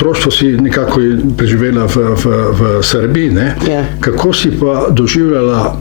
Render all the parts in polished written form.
otroštvo si nekako preživela v Srbiji, ne? Ja. Kako si pa doživljala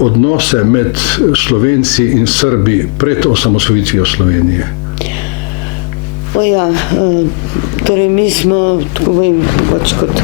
odnose med Slovenci in Srbi pred osamosvojitvijo Slovenije? Torej mi smo, tako vem, kot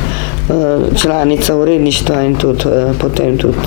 članica uredništva in tudi potem tudi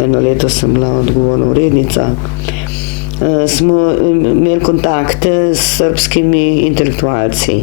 eno leto sem bila odgovorna urednica, smo imeli kontakte s srbskimi intelektualci,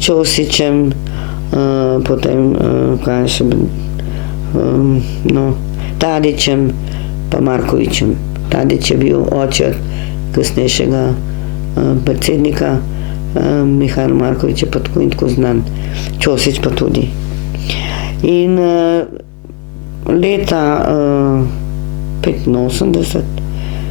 Ćosićem, potem kaj še, Tadićem pa Markovićem. Tadić je bil oče kasnejšega predsednika, Mihajlo Marković je pa tako in tako znan, Ćosić pa tudi. In leta 85,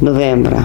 novembra,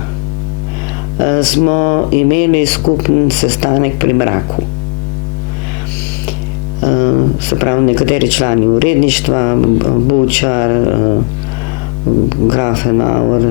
smo imeli skupen sestanek pri mraku. Se pravi, nekateri člani uredništva, Bučar, Grafenauer,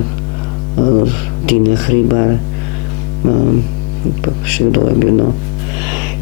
Tina Hribar, pa še kdo je bil, no.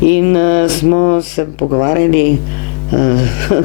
In smo se pogovarjali,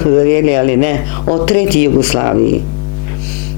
verjeli ali ne, o tretji Jugoslaviji.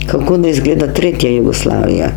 Kako da izgleda tretja Jugoslavija.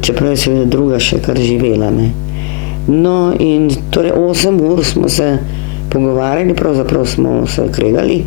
Čeprav je seveda druga še kar živela, ne. No, in torej 8 ur smo se pogovarjali, pravzaprav smo se kregali,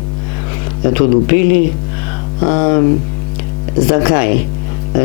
tudi upili. Zakaj?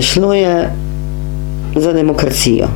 Šlo je za demokracijo.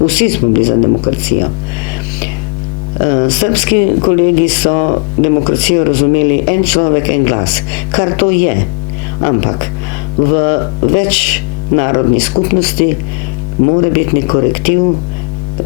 Vsi smo bili za demokracijo. Srbski kolegi so demokracijo razumeli en človek, en glas, kar to je. Ampak v več narodni skupnosti mora biti nek korektiv,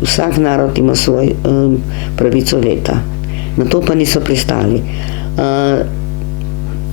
vsak narod ima svoj pravico veta. Na to pa niso pristali.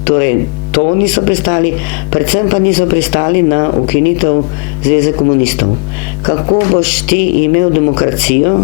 Torej, to niso pristali, predvsem pa niso pristali na ukinitev Zveze komunistov. Kako boš ti imel demokracijo,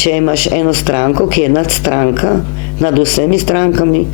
če imaš eno stranko, ki je nadstranka, nad vsemi strankami,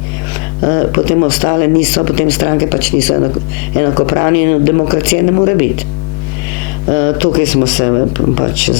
potem ostale niso, potem stranke pač niso enakopravni in demokracije ne more biti. Tukaj smo se pač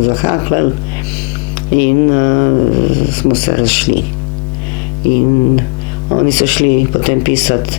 zahaklali in smo se razšli. In oni so šli potem pisati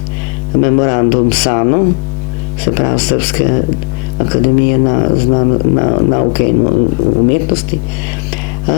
memorandum SANU, se pravi Srpske akademije nauke in umetnosti.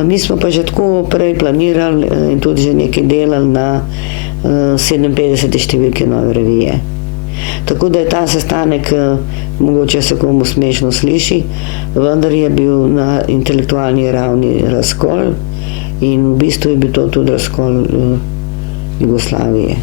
Mi smo pa že tako prej planirali in tudi že nekaj delali na 57. številki Nove revije. Tako da je ta sestanek, mogoče se komu smešno sliši, vendar je bil na intelektualni ravni razkol in v bistvu je bil to tudi razkol Jugoslavije.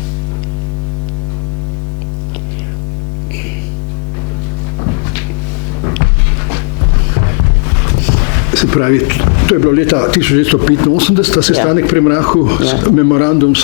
Se pravi, to je bilo leta 1985, sestanek pri mraku, memorandum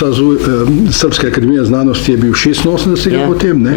Srpske akademije znanosti je bil 86. potem, ne?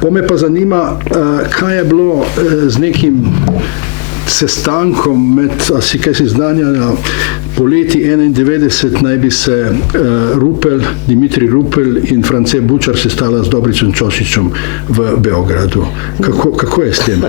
Po me pa zanima, kaj je bilo z nekim sestankom si kaj si znanja, poleti 91 naj bi se Dimitrij Rupel in France Bučar sestala z Dobricom Ćosićem v Beogradu. Kako je s tem?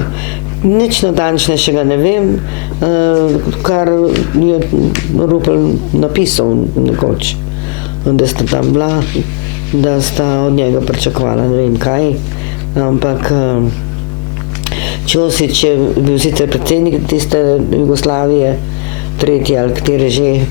Nič natančnejšega ne vem, kar je Rupel napisal nekoč, da sta tam bila, da sta od njega pričakovala ne vem kaj, ampak Ćosić je bil sicer predsednik tiste Jugoslavije, tretji ali katere že,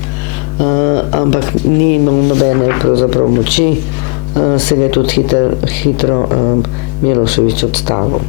ampak ni imel nobene pravzaprav moči, se ga je tudi hitro Milošević odstavil.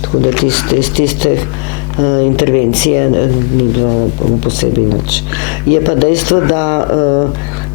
Tako da tiste intervencije ni bilo posebej nič. Je pa dejstvo,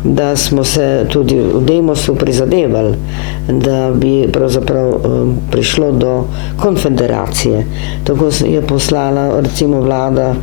da smo se tudi v Demosu prizadevali, da bi pravzaprav prišlo do konfederacije. Tako je poslala recimo vlada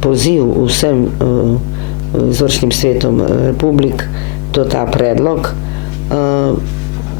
poziv vsem izvršnim svetom republik, to ta predlog.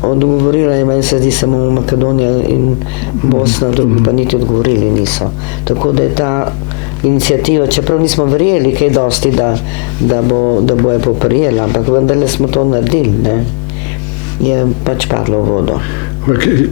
Odgovorila je, meni se zdi, samo Makedonija in Bosna, drugi pa niti odgovorili niso. Tako da je ta inicijativa, čeprav nismo verjeli kaj dosti, da bo je poprijela, ampak vendarle smo to naredili, ne, je pač padlo v vodo.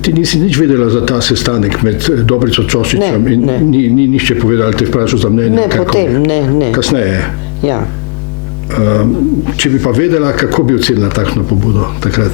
Ti nisi nič vedela za ta sestanek med Dobrico Čočičem in ni nišče povedal, te vprašal za mnenje? Ne, potem, ne. Kasneje? Ja. Če bi pa vedela, kako bi ocenila takšno pobudo takrat?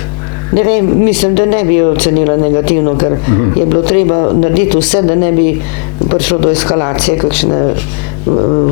Ne vem, mislim, da ne bi ocenila negativno, ker je bilo treba narediti vse, da ne bi prišlo do eskalacije kakšne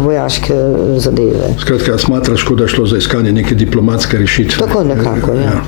vojaške zadeve. Skratka, smatraš, da je šlo za iskanje neke diplomatske rešitve? Tako nekako, ja.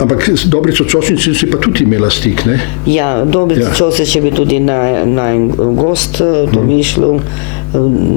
Ampak z Dobrico Čočičem si pa tudi imela stik, ne? Ja, Dobrico Čočič je bil tudi na gost to mišlju,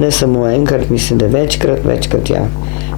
ne samo enkrat, mislim, da večkrat, ja.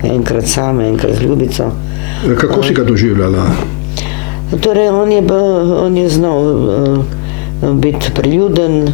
Enkrat sam, enkrat z Ljubico. Kako si ga doživljala? Torej, on je znal biti priljuden,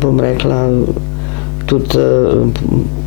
bom rekla, tudi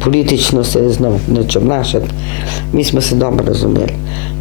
politično se je znal neč obnašati. Mi smo se dobro razumeli.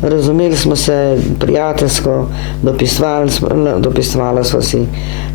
Razumeli smo se prijateljsko, dopisovala sva si,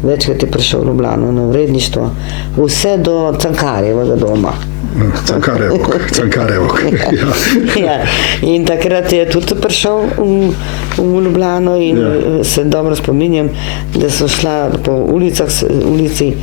večkrat je prišel v Ljubljano na uredništvo, vse do Cankarjevega doma. Cankarjevog. Ja. In takrat je tudi prišel v Ljubljano in se dobro spominjam, da so šla po ulici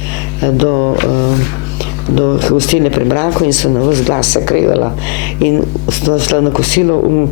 do gostilne Pri mraku in so na ves glas se krevala. In so šla na kosilo v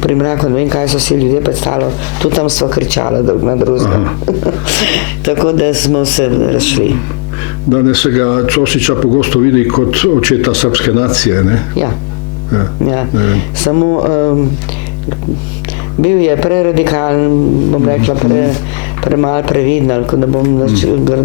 Pri mraku, ne vem, kaj so si ljudje predstavljali, tudi tam sva kričala drug na drugega. Tako da smo se razšli. Danes se ga Čočiča pogosto vidi kot očeta srpske nacije, ne? Ja. Samo bil je preradikalen, bom rekla, premalo previden, ali da bom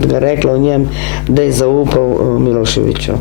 ga rekla o njem, da je zaupal Miloševiću.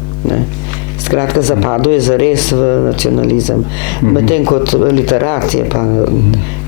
Skratka, zapadel je zares v nacionalizem. Medtem kot literat je pa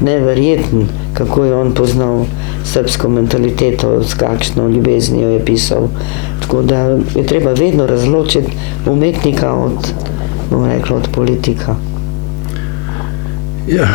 neverjeten, kako je on poznal srbsko mentaliteto, s kakšno ljubeznijo je pisal. Tako da je treba vedno razločiti umetnika od, bom rekla, od politika. Ja,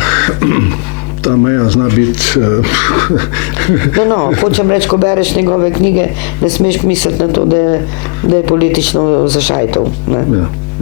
ta meja zna biti... No, hočem reči, ko bereš njegove knjige, ne smeš misliti na to, da je politično zašajtov.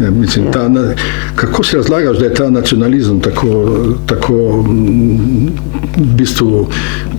Ja, mislim, kako si razlagaš, da je ta nacionalizem tako v bistvu,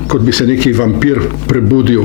kot bi se neki vampir prebudil,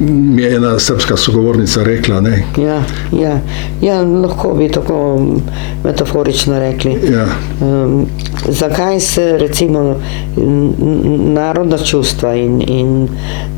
mi je ena srpska sogovornica rekla, ne? Ja, lahko bi tako metaforično rekli. Zakaj se recimo narodna čustva in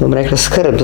bom rekla skrb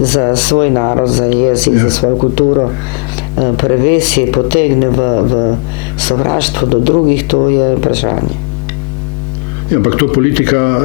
za svoj narod, za jezik, za svojo kulturo prevesi, potegne v sovraštvo do drugih, to je vprašanje. Ja, ampak to politika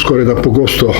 skoraj da pogosto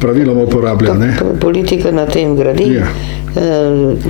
praviloma uporablja, ne? Politika na tem gradi,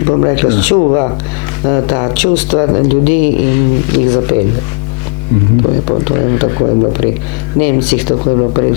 bom rekla, čuva ta čustva ljudi in jih zapelje. Tako je bilo pri Nemcih, tako je bilo pri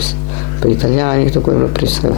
Italijanih, tako je bilo pri vseh.